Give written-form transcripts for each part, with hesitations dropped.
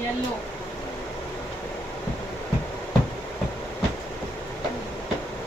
Yellow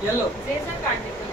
yellow जेसा card देखो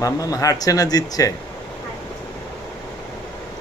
মাম্মাম হারছে না জিতছে?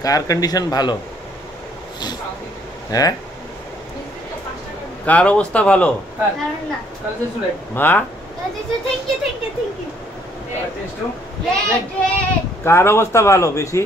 কার কন্ডিশন ভালো? হ্যাঁ, কার অবস্থা ভালো? মা, কার অবস্থা ভালো বেশি?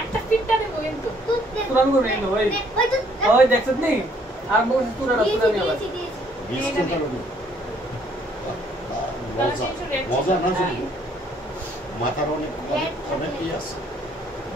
একটা ফিটটা দেবো কিন্তু পুরান করে নিও ওই ওই দেখছস নি আর বলছিস পুরাটা পুরানি আবার মজা না জানি মাথার অনেক অনেক কি আছে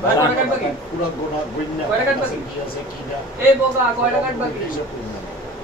কয়টা কাট বাকি পুরো গোনা গন্যা কয়টা কাট বাকি কি আছে কি না এই বোকা কয়টা কাট বাকি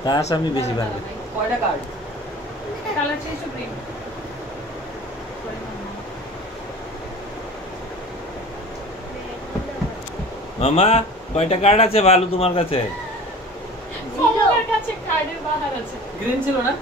তাস আমি বেশি পারবে। কয়টা কাট কালার চেঞ্জ টু গ্রিন মামা কয়টা কার্ড আছে ভালো তোমার কাছে? আমার কাছে কার্ডের বাহার আছে গ্রিন ছিল না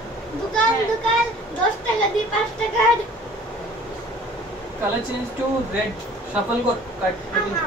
দোকান 10 টাকা দিয়ে 5 টাকা colour change to red shuffle কর কাট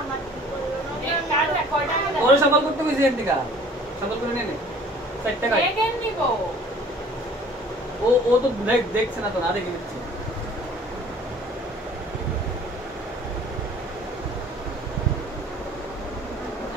আমার এই কার্ড কয়টা ওরে শাফল করতে কইছি এর দিকা শাফল করে নে 4 টাকা কেন নিব ও তো দেখছে না তো না দেখে নিচ্ছে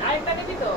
আরেকটা দিবি তো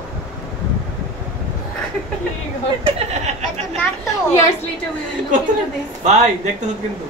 এত নাটক years later we will look into this ভাই দেখতেছ কিন্তু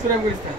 চুরাম করিস না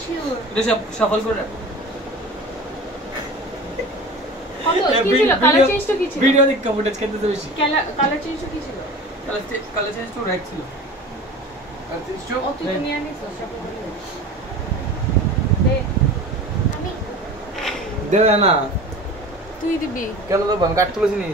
শিওর এটা শাফল করে রাখ কত কি ছিল কালার চেঞ্জ তো কি ছিল ভিডিও দেখ ফুটেজ খেতে তো বেশি কালার চেঞ্জ তো কি ছিল কালার চেঞ্জ টু রেড ছিল কালার চেঞ্জ টু ও তুই নিয়ে আনিস সব দে আমি দেবে না তুই দিবি কেন দেবো আমি কাট তুলেছি নি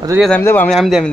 আচ্ছা ঠিক আছে আমি দেবো আমি দেব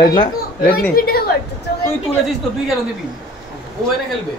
রাইট না রেড নি ভিডিও করতে তুই তুলেছিস তো তুই কেন দিবি ও এনে খেলবে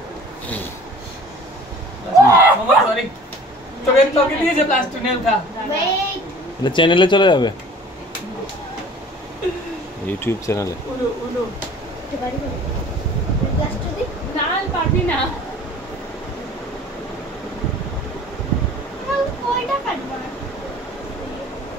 মামা সরি তোকে দিয়ে যে প্লাস্টিক নে উঠা ওয়েট এটা চ্যানেলে চলে যাবে, ইউটিউব চ্যানেলে। উনো তে বাড়ি বল লাস্ট দি না পারবি না হাউ কয়টা কাটবো না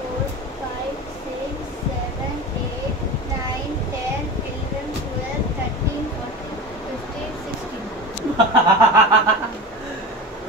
4 5 6 7 8 9 10 11 12 13 14 15 16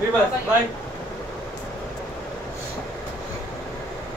রিভার্স বাই